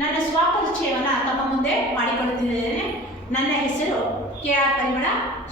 ನನ್ನ ಸ್ವಪರಿಚಯವನ್ನು ತಮ್ಮ ಮುಂದೆ ಮಾಡಿಕೊಳ್ಳುತ್ತಿದ್ದೇನೆ. ನನ್ನ ಹೆಸರು KR ಪರಿಮಳ,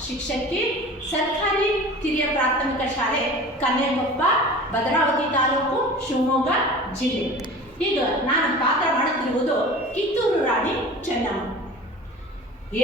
ಶಿಕ್ಷಕಿ, ಸರ್ಕಾರಿ ಕಿರಿಯ ಪ್ರಾಥಮಿಕ ಶಾಲೆ ಕನ್ಯಾಕೊಪ್ಪ, ಭದ್ರಾವತಿ ತಾಲೂಕು, ಶಿವಮೊಗ್ಗ ಜಿಲ್ಲೆ. ಈಗ ನಾನು ಪಾತ್ರ ಮಾಡುತ್ತಿರುವುದು ಕಿತ್ತೂರು ರಾಣಿ ಚೆನ್ನಮ್ಮ.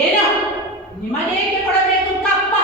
ಏನು ನಿಮಗೇಕೆ ಕೊಡಬೇಕು ಕಪ್ಪ?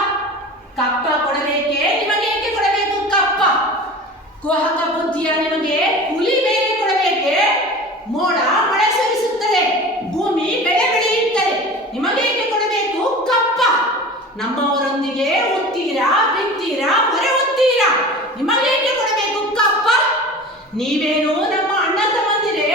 ಕಪ್ಪ ಕೊಡಬೇಕೆ? ನಿಮಗೇಕೆ ಕೊಡಬೇಕು ಕಪ್ಪ? ಕುಹಕ ಬುದ್ಧಿಯ ನಿಮಗೆ ಹುಲಿ ಬೇರೆ ಕೊಡಬೇಕೆ? ಮೋಡ ಮಳೆ ಸುರಿಸುತ್ತದೆ, ಭೂಮಿ ಬೆಳೆ ಬೆಳೆಯುತ್ತದೆ, ನಿಮಗೇಕೆ ಕೊಡಬೇಕು ಕಪ್ಪ? ನಮ್ಮವರೊಂದಿಗೆ ಉತ್ತೀರಾ, ಬಿತ್ತೀರಾ, ಹೊರೆ ಹೊತ್ತೀರಾ, ನಿಮಗೇಕೆ ಕೊಡಬೇಕು ಕಪ್ಪ? ನೀವೇನು ನಮ್ಮ ಅಣ್ಣ ತಮ್ಮಂದಿರೇ,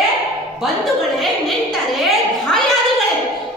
ಬಂಧುಗಳೇ, ನೆಂಟರೇ, ದಾಯಾದಿಗಳೇ,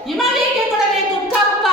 ನಿಮಗೇಕೆ ಕೊಡಬೇಕು ಕಪ್ಪ?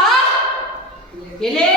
ಎಲೆ